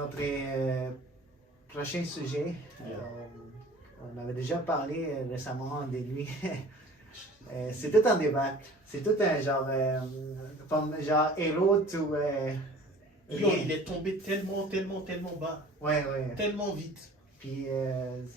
notre prochain sujet. On avait déjà parlé récemment de lui. C'est tout un débat. C'est tout un genre, genre héros ou. Non, il est tombé tellement bas. Ouais, ouais. Tellement vite. Puis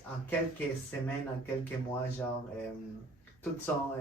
en quelques semaines, en quelques mois, genre, tout son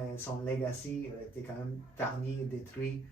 legacy était quand même tarni, détruit.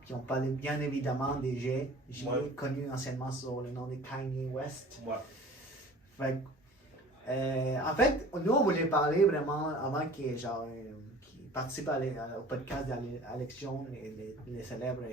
Puis on parlait bien évidemment des G. J'ai connu anciennement sous le nom de Kanye West. Ouais. Fait, en fait, nous on voulait parler vraiment avant qu'il participe au podcast d'Alex Jones, les célèbres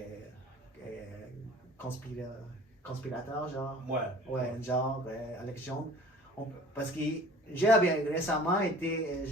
conspirateurs, genre. Ouais, genre Alex Jones. Parce que j'ai récemment été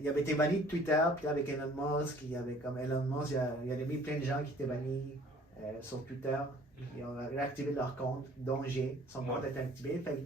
il avait été banni de Twitter, puis avec Elon Musk, Elon Musk, il y avait mis plein de gens qui étaient bannis sur Twitter. Ils ont réactivé leur compte, dont son compte était activé. Fait,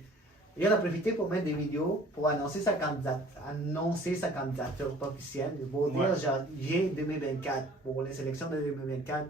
il a profité pour mettre des vidéos pour annoncer sa candidature officielle. Il va dire genre J 2024 pour les sélections de 2024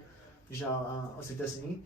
aux États-Unis.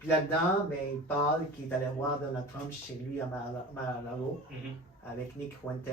Puis là-dedans, il parle qu'il est allé voir Donald Trump chez lui à Mar-a-Lago avec Nick Fuentes.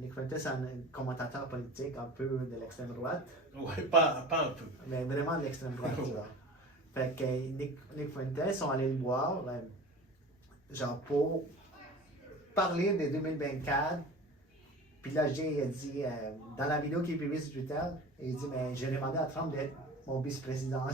Nick Fuentes est un commentateur politique un peu de l'extrême droite. Ouais, pas un peu. Mais vraiment de l'extrême droite, tu vois. Fait que Nick Fuentes sont allés le voir, genre pour parler de 2024. Puis là, Jay a dit, dans la vidéo qui est publiée sur Twitter, il dit, mais j'ai demandé à Trump d'être mon vice-président.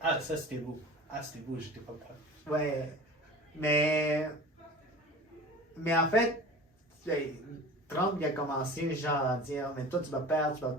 Ah, ça c'était beau. J'étais pas prêt. Ouais, mais en fait, Trump il a commencé genre à dire mais toi tu vas perdre parce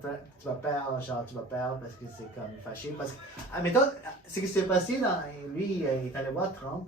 que c'est comme fâché parce que mettons ce qui s'est passé lui il est allé voir Trump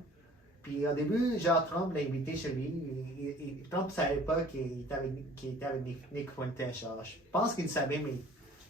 puis au début genre Trump l'a invité chez lui Trump savait pas qu'il était avec Nick Fuentes genre je pense qu'il savait mais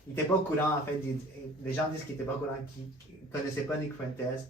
il était pas au courant en fait les gens disent qu'il était pas au courant qu'il connaissait pas Nick Fuentes.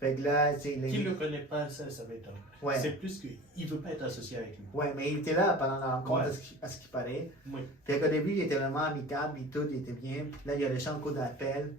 Fait que là, qui ne le connaît pas, ça m'étonne. Ouais. C'est plus qu'il ne veut pas être associé avec lui. Ouais, mais il était là pendant la rencontre, à ce qu'il paraît. Oui. Fait qu'au début, il était vraiment amicable, puis tout, il était bien. Puis là, il a reçu un coup d'appel.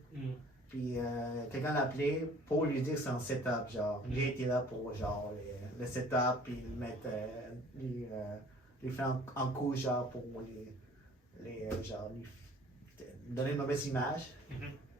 Puis quelqu'un l'a appelé pour lui dire que c'est un setup, genre. Il était là pour, genre, le setup, puis lui faire un coup, genre, pour genre, lui donner une mauvaise image.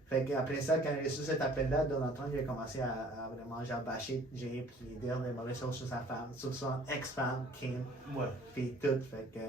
Fait qu'après ça, quand il a reçu cet appel-là, Donald Trump il a commencé à vraiment genre bâcher Jay puis dire des mauvaises choses sur sa femme, sur son ex-femme, Kim. Ouais. Puis tout. Fait que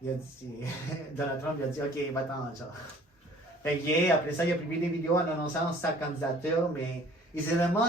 il a dit, Donald Trump il a dit ok, va-t'en, genre. Fait que après ça, il a publié des vidéos en annonçant sa candidature, mais il s'est vraiment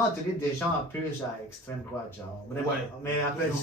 entouré des gens un peu genre extrême droite, genre. Vraiment. Ouais. Mais après, tu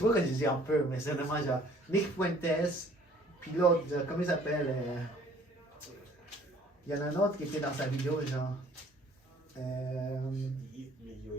vois que je dis un peu, mais c'est vraiment genre Nick Fuentes, puis l'autre, comment il s'appelle il y en a un autre qui était dans sa vidéo, genre. Il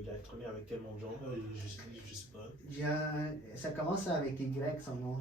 a traîné avec tellement de gens, je sais pas. Ça commence avec Y, son nom.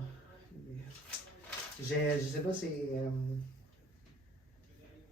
Je sais pas si.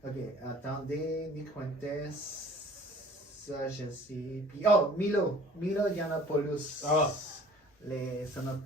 Ok, attendez, Nick Fuentes. Ça, je sais. Puis, Milo Yiannopoulos. C'est un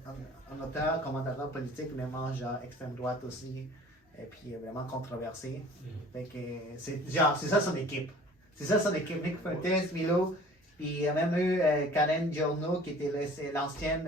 auteur, commentateur politique, vraiment, genre, extrême droite aussi. Et puis vraiment controversé. Fait que c'est ça son équipe. C'est ça son équipe. Nick Fuentes, Milo. Puis il y a même eu Karen Giorno qui était l'ancienne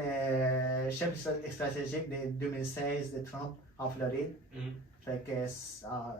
chef stratégique de 2016 de Trump en Floride. Fait que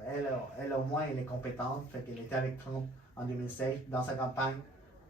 elle au moins elle est compétente. Fait qu'elle était avec Trump en 2016 dans sa campagne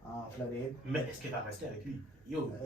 en Floride. Mais est-ce qu'elle va rester avec lui?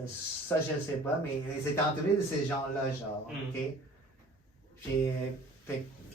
Ça je ne sais pas, mais ils étaient entourés de ces gens-là, genre. Ok. Puis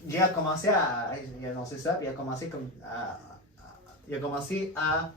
il a commencé il a annoncé ça, puis il a commencé à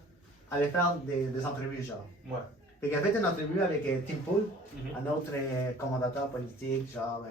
aller faire des entrevues, genre. Ouais. Fait qu'il a fait une entrevue avec Tim Pool, un autre commentateur politique, genre,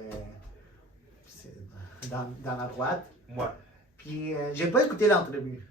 dans la droite. Ouais. Puis j'ai pas écouté l'entrevue.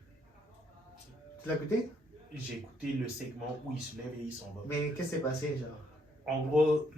Tu l'as écouté? J'ai écouté le segment où il se lève et il s'en va. Mais qu'est-ce qui s'est passé, genre? En gros,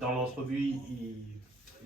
dans l'entrevue,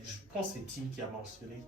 je pense que c'est Tim qui a mentionné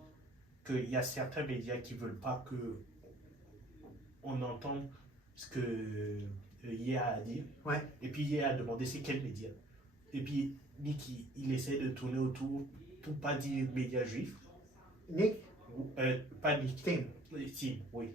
qu'il y a certains médias qui ne veulent pas qu'on entende ce que Yéa a dit. Ouais. Et puis Yéa a demandé c'est quel média. Et puis Nick, il essaie de tourner autour pour pas dire média juif. Nick? Pas Nick. Tim. Tim, oui.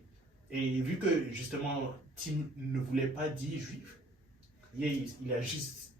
Et vu que justement Tim ne voulait pas dire juif, il a juste.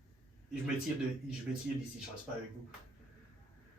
Je me tire d'ici, je ne reste pas avec vous.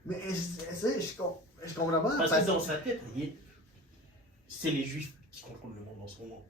Mais je comprends pas. Parce que dans sa tête, c'est les juifs qui contrôlent le monde en ce moment.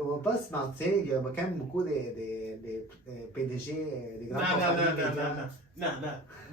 On va pas se mentir, il y a quand même beaucoup de PDG, des grandes compagnies. Non.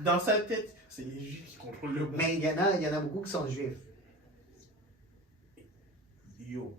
Dans sa tête, c'est les juifs qui contrôlent le monde. Mais il y en a beaucoup qui sont juifs. Yo.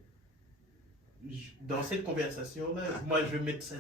Dans cette conversation-là, moi je vais mettre ça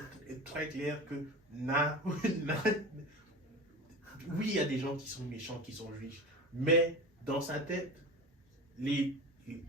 très clair que oui, il y a des gens qui sont méchants, qui sont juifs, mais dans sa tête, les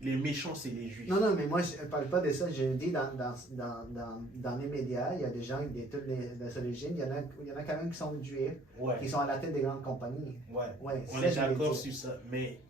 méchants, c'est les juifs. Non, mais moi, je ne parle pas de ça. Je dis dans les médias, il y a des gens de toutes les origines. Il y en a quand même qui sont juifs, qui sont à la tête des grandes compagnies. Ouais, on est d'accord sur ça. Mais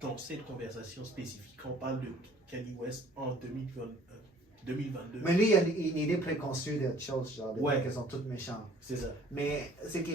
dans cette conversation spécifique, on parle de Kanye West en 2022. Mais lui, il a une idée préconçue d'autres choses, genre de dire qu'ils sont tous méchants. C'est ça. Mais c'est que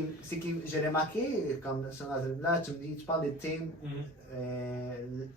j'ai remarqué, comme son entrevue, là, tu parles de Tim,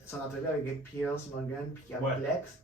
son entrevue avec Piers Morgan, puis avec Lex.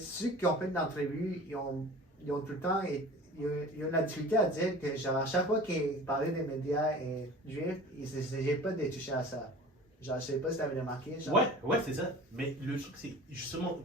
Ceux qui ont fait l'entrevue, ils ont tout le temps, ils ont la difficulté à dire que, genre, à chaque fois qu'ils parlaient des médias juifs, ils n'essayaient pas de toucher à ça. Genre, je sais pas si tu avais remarqué. Genre. Ouais, c'est ça. Mais le truc, c'est justement,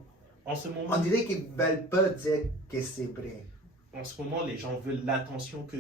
en ce moment. On dirait qu'ils veulent pas dire que c'est vrai. En ce moment, les gens veulent l'attention que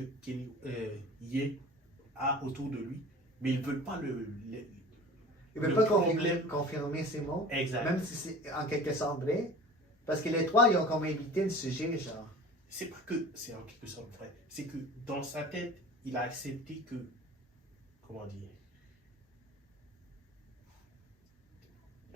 Ye a autour de lui, mais ils veulent pas ils veulent pas confirmer ces mots. Exact. Même si c'est en quelque sorte vrai. Parce que les trois, ils ont comme évité le sujet, genre. C'est pas que c'est en quelque sorte vrai. C'est que dans sa tête, il a accepté que. Comment dire?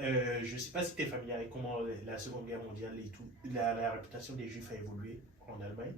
Je ne sais pas si tu es familier avec comment la Seconde Guerre mondiale et tout, la réputation des Juifs a évolué en Allemagne.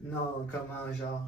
Non, comment, genre?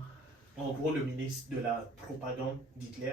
En gros, le ministre de la propagande d'Hitler,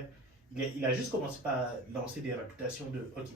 il a juste commencé par lancer des réputations de ok,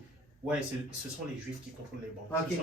ouais, ce sont les Juifs qui contrôlent les banques. Ok,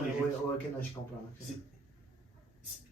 non, je comprends.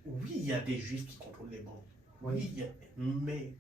Oui, il y a des Juifs qui contrôlent les banques. Oui, mais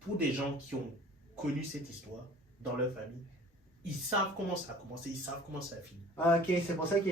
pour des gens qui ont connu cette histoire dans leur famille, ils savent comment ça a commencé, ils savent comment ça a fini. Ok, c'est pour ça que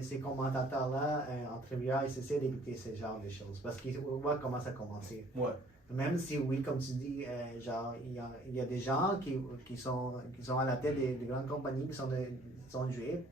ces commentateurs-là, entrevueurs, ils essaient d'éviter ce genre de choses. Parce qu'ils voient comment ça a commencé. Ouais. Même si, oui, comme tu dis, genre, il y a des gens qui sont à la tête des grandes compagnies qui sont juifs,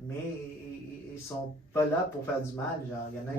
mais ils sont pas là pour faire du mal. Genre, il y en a,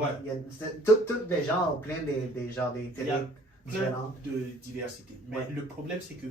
tous les gens ont plein des genres d'intérêts différents. De diversité. Mais le problème, c'est que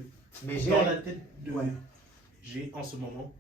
dans la tête de G en ce moment,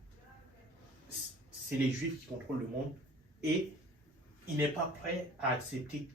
c'est les Juifs qui contrôlent le monde et il n'est pas prêt à accepter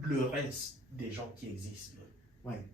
le reste des gens qui existent.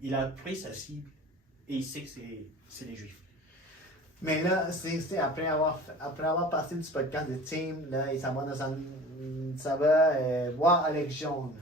Il a pris sa cible et il sait que c'est les Juifs. Mais là, c'est après avoir passé du podcast de Tim, là, il s'en va ça va voir Alex Jones.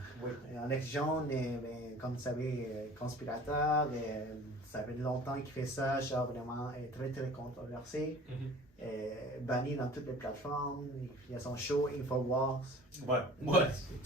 Alex Jones est, comme vous savez, conspirateur. Ça fait longtemps qu'il fait ça, genre vraiment très très controversé. Banni dans toutes les plateformes. Il y a son show Infowars. Tu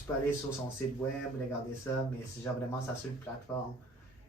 peux aller sur son site web, regarder ça, mais c'est genre vraiment sa seule plateforme.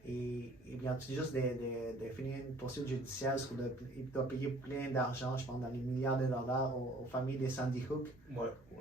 Et il vient tout juste de finir une poursuite judiciaire parce qu'il doit payer plein d'argent, je pense, dans les milliards de dollars aux familles des Sandy Hook.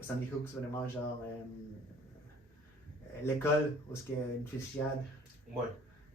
Sandy Hook, c'est vraiment genre l'école où il y a une fusillade.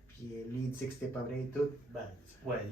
Puis lui, il dit que c'était pas vrai et tout.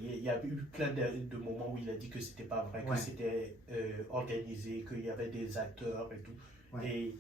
Il y a eu plein de moments où il a dit que c'était pas vrai, que c'était organisé, qu'il y avait des acteurs et tout. Et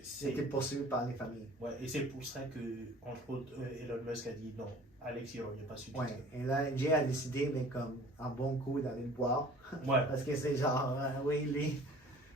c'était poursuivi par les familles. Et c'est pour ça que, entre autres, Elon Musk a dit non, Alex, il n'y a pas su. Et là, Jay a décidé, mais comme un bon coup, d'aller le boire. Parce que c'est genre, lui.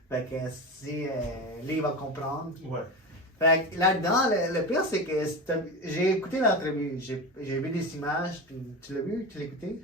Fait que si lui, il va comprendre. Fait que là-dedans, le pire, c'est que j'ai écouté l'entrevue, j'ai vu des images, puis tu l'as vu, tu l'as écouté?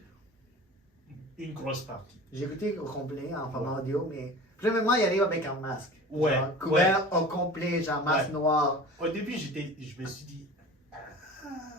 Une grosse partie. J'ai écouté au complet, en format audio, mais premièrement, il arrive avec un masque. Genre, couvert au complet, genre masque noir. Au début, je me suis dit...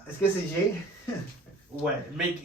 Est-ce que c'est Jay? mais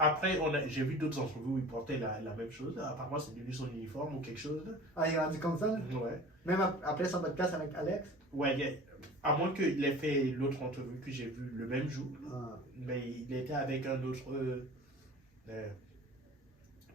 Après, j'ai vu d'autres entrevues où il portait la même chose. Apparemment, c'est devenu son uniforme ou quelque chose. Ah, il est rendu comme ça? Là? Ouais. Même après son podcast avec Alex? Ouais, à moins qu'il ait fait l'autre entrevue que j'ai vue le même jour. Ah. Mais il était avec un autre.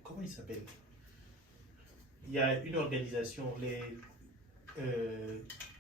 Comment il s'appelle? Il y a une organisation, les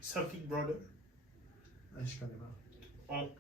Something Brothers. Ah, je connais pas.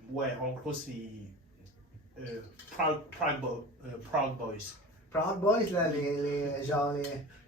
Ouais, en gros, c'est Proud Boys. Proud Boys, là, genre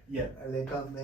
Yeah. comme,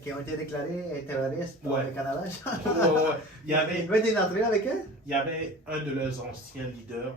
qui ont été déclarés terroristes dans Ouais. le Canada. Ouais. Il y avait, Il veut des entrevues avec eux? il y avait un de leurs anciens leaders.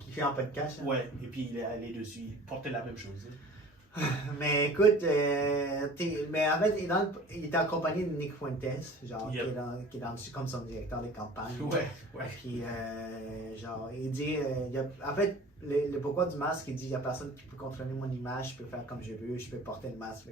Qui fait un podcast. Hein. Ouais, et puis il est allé dessus, il portait la même chose. Mais écoute, mais en fait, il est accompagné de Nick Fuentes, genre, Yep. qui est dans, comme son directeur de campagne. Ouais, ouais. Puis, genre, il dit, en fait, le pourquoi du masque, il dit, il n'y a personne qui peut contrôler mon image, je peux faire comme je veux, je peux porter le masque.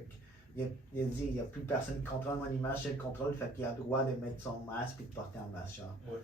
Il a dit, il n'y a plus personne qui contrôle mon image, je le contrôle, fait qu'il a le droit de mettre son masque et de porter un masque, genre. Ouais.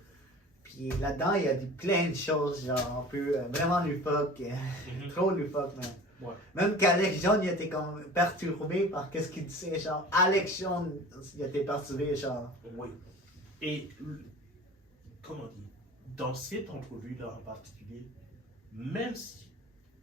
Puis là-dedans, il y a plein de choses, genre, un peu, vraiment loufoque, trop loufoque, man. Ouais. Même qu'Alex Jones, il était comme perturbé par qu'est-ce qu'il disait, genre, Alex Jones, il était perturbé, genre. Oui. Et, comment dire, dans cette entrevue-là en particulier, même si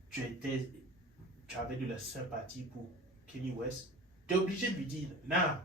tu avais de la sympathie pour Kanye West, tu es obligé de lui dire, non,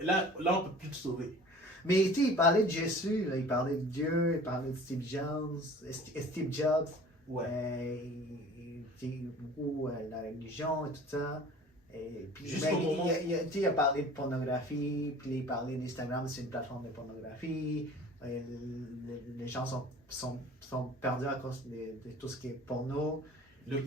là on peut plus te sauver. Mais tu sais, il parlait de Jésus, là, il parlait de Dieu, il parlait de Steve Jobs, Ouais. il disait beaucoup la religion et tout ça. Et puis, Jusqu'au moment- tu sais, il a parlé de pornographie, puis il parlait d'Instagram, c'est une plateforme de pornographie. Les gens sont perdus à cause de tout ce qui est porno. Le Puis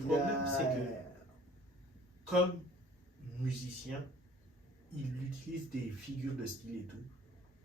problème, là, c'est que, comme musicien, il utilise des figures de style et tout,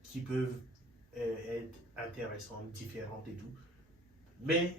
qui peuvent être intéressantes, différentes et tout. Mais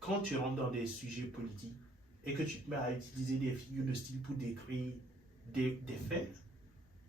quand tu rentres dans des sujets politiques et que tu te mets à utiliser des figures de style pour décrire des faits,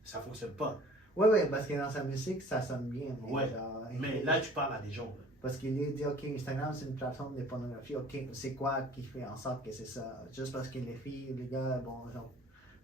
ça ne fonctionne pas. ouais, parce que dans sa musique, ça sonne bien. Ouais, genre, mais là, tu parles à des gens. Là. Parce qu'il dit, OK, Instagram, c'est une plateforme de pornographie. OK, c'est quoi qui fait en sorte que c'est ça? Juste parce que les filles, les gars, bon, genre,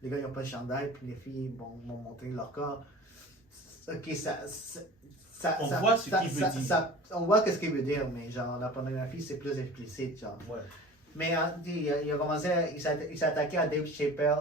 les gars, ils n'ont pas de chandail, puis les filles, bon, vont montrer leur corps. OK, On voit ce qu'il veut dire. On voit ce qu'il veut dire, mais genre, la pornographie, c'est plus explicite, genre. Ouais. Mais il a commencé, il s'est attaqué à Dave Chappelle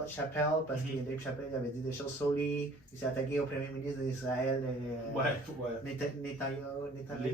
parce que Dave Chappelle avait dit des choses sur lui. Il s'est attaqué au premier ministre d'Israël, Ouais.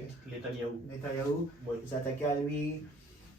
Netanyahou. Ouais. Il s'est attaqué à lui.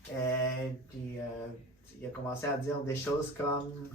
Puis il a commencé à dire des choses comme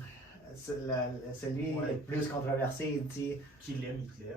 celui Ouais. le plus controversé. Il dit Qu'il aime Hitler.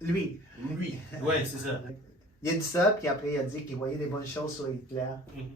lui. Lui. Ouais, c'est ça. Il a dit ça, puis après il a dit qu'il voyait des bonnes choses sur Hitler. Mhm.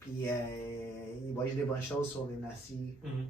Puis il voyait des bonnes choses sur les nazis. Mhm.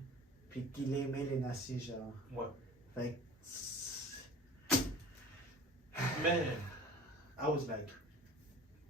Puis qu'il aimait les nazis, genre. Ouais. Fait Mais, I was like,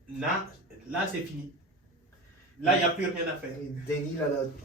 là c'est fini. Là, il n'y a plus rien à faire. il dénie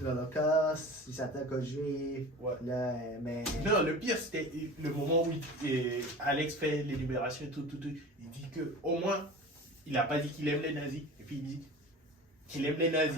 l'Holocauste, il s'attaque aux Juifs. Ouais. Là, mais. Non, le pire, c'était le moment où Alex fait l'énumération et tout. Il dit que au moins, il n'a pas dit qu'il aime les nazis. Et puis il dit qu'il aime les nazis.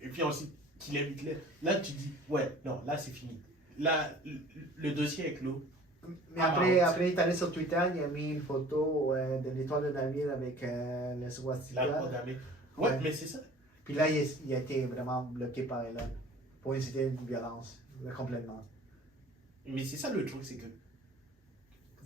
Et puis ensuite, qu'il aime Hitler. Là, tu dis, ouais, non, là, c'est fini. Là, le dossier est clos. Mais après, il est allé sur Twitter, il a mis une photo de l'étoile de David avec le swastika. La croix gammée. Ouais, mais c'est ça. Puis là, il a été vraiment bloqué par Elon pour inciter une violence, complètement. Mais c'est ça le truc, c'est que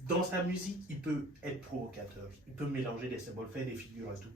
dans sa musique, il peut être provocateur. Il peut mélanger des symboles, faire des figures et tout.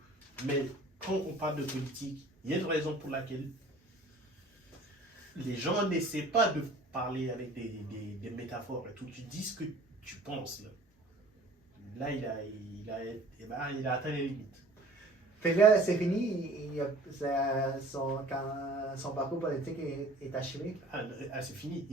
Mais quand on parle de politique, il y a une raison pour laquelle les gens n'essaient pas de parler avec des métaphores et tout. Tu dis ce que tu penses. Là, il a atteint les limites. Fait que là, c'est fini, son parcours politique est achevé. C'est fini.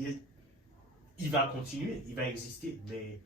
Il va continuer, il va exister, mais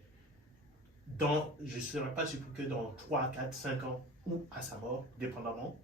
je ne serais pas surpris que dans 3, 4, 5 ans, ou à sa mort, dépendamment,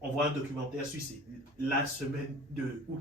on voit un documentaire sur la semaine de où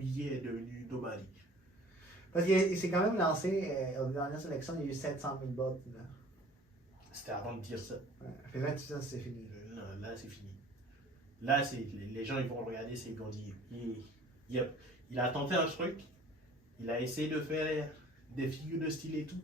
il est devenu nobody. Parce qu'il s'est quand même lancé aux dernières élections, il y a eu 700 000 votes. Là. C'était avant de dire ça. Ouais. Fait que là, tout ça, c'est fini. Non, là, c'est fini. Là, les gens ils vont le regarder, ils vont dire il a tenté un truc, il a essayé de faire des figures de style et tout.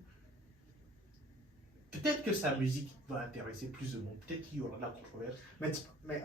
Peut-être que sa musique va intéresser plus de monde. Peut-être qu'il y aura de la controverse. Mais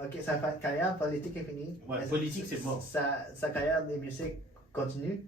ok, sa carrière politique est finie. Ouais, Mais politique, c'est mort. Sa carrière de musique continue.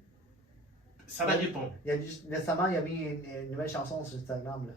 Ça va dépendre. Récemment, il a mis une nouvelle chanson sur Instagram. Là.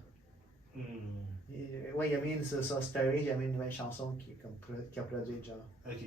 Oui, il a mis sur Story, il a mis une nouvelle chanson qui a produit, genre. Ok.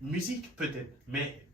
Musique, peut-être. Mais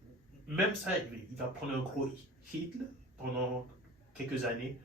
même ça, il va prendre un gros hit là, pendant quelques années.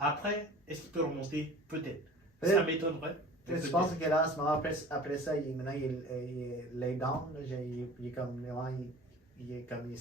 Après, est-ce qu'il peut remonter? Peut-être. Ça m'étonnerait. Je pense que là, en ce moment, après ça, maintenant, il est lay down. Là, il est comme. Il est comme.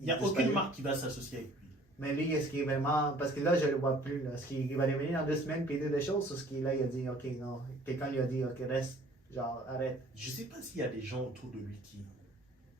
Il n'y a aucune marque qui va s'associer avec lui. Mais lui, est-ce qu'il est vraiment. Parce que là, je ne le vois plus. Est-ce qu'il va revenir dans 2 semaines et dire des choses? Ou est-ce qu'il là, il a dit, ok, non. Quelqu'un lui a dit, ok, reste. Genre, arrête. Je ne sais pas s'il y a des gens autour de lui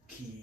qui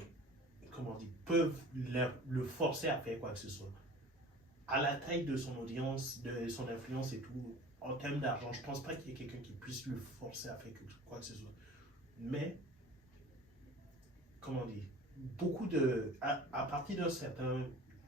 comment dire, peuvent le forcer à faire quoi que ce soit. À la taille de son audience, de son influence et tout, en termes d'argent, je ne pense pas qu'il y ait quelqu'un qui puisse le forcer à faire quoi que ce soit. Mais, comment dire, à partir d'un certain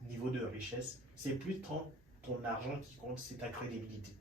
niveau de richesse, c'est plus tant ton argent qui compte, c'est ta crédibilité.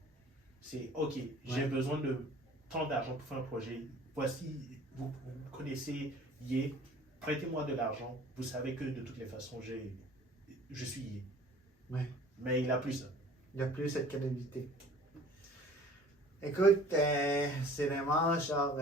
C'est, ok, j'ai besoin de tant d'argent pour faire un projet. Voici, vous connaissez Yé, prêtez-moi de l'argent. Vous savez que de toutes les façons, je suis Yé. Ouais. Mais il n'a plus ça. Il n'a plus cette crédibilité. Écoute, c'est vraiment genre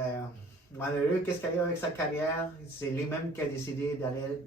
malheureux. Qu'est-ce qu'il arrive avec sa carrière? C'est lui-même qui a décidé d'aller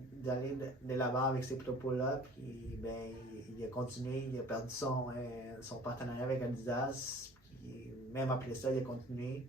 de l'avant avec ces propos-là. Puis ben, il a continué, il a perdu son partenariat avec Adidas. Puis même après ça, il a continué.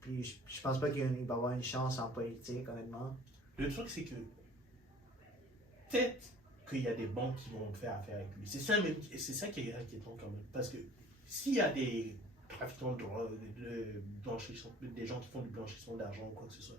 Puis je pense pas qu'il va avoir une chance en politique, honnêtement. Le truc, c'est que peut-être qu'il y a des banques qui vont faire affaire avec lui. C'est ça qui est inquiétant quand même. Parce que s'il y a des trafiquants de drogue, des gens qui font du blanchissement d'argent ou quoi que ce soit,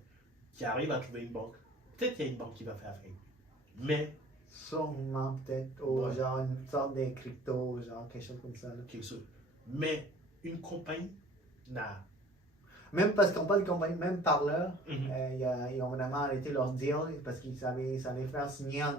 qui arrivent à trouver une banque, peut-être qu'il y a une banque qui va faire affaire avec lui. Mais. Sûrement, peut-être. Genre une sorte de crypto, genre quelque chose comme ça. Là. Quelque chose. Mais une compagnie n'a. Même parce qu'on parle de compagnie, même Parler, ils ont vraiment arrêté leur deal parce qu'ils savaient ça allait faire signer un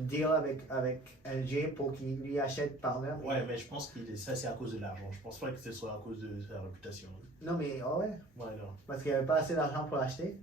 deal avec LG pour qu'il lui achète Parler. Ouais, mais je pense que ça c'est à cause de l'argent. Je pense pas que ce soit à cause de sa réputation. Non, mais ouais. Ouais, non. Parce qu'il n'y avait pas assez d'argent pour l'acheter.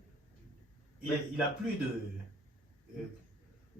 Il a plus de.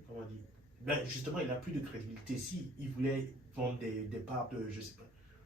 Comment dire? Ben, justement, il a plus de crédibilité. Si il voulait vendre des parts de, je sais pas,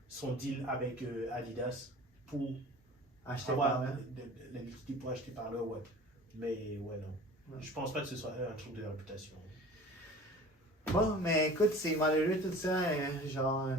son deal avec Adidas pour acheter avoir la liquidité pour acheter par là, ouais. Mais ouais, non. Ouais. Je pense pas que ce soit un truc de réputation. Bon, mais écoute, c'est malheureux tout ça. Genre,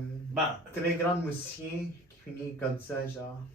très grand musicien qui finit comme ça, genre.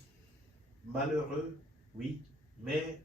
Malheureux, oui, mais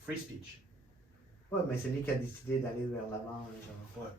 free speech. Ouais, mais c'est lui qui a décidé d'aller vers l'avant, genre. Ouais.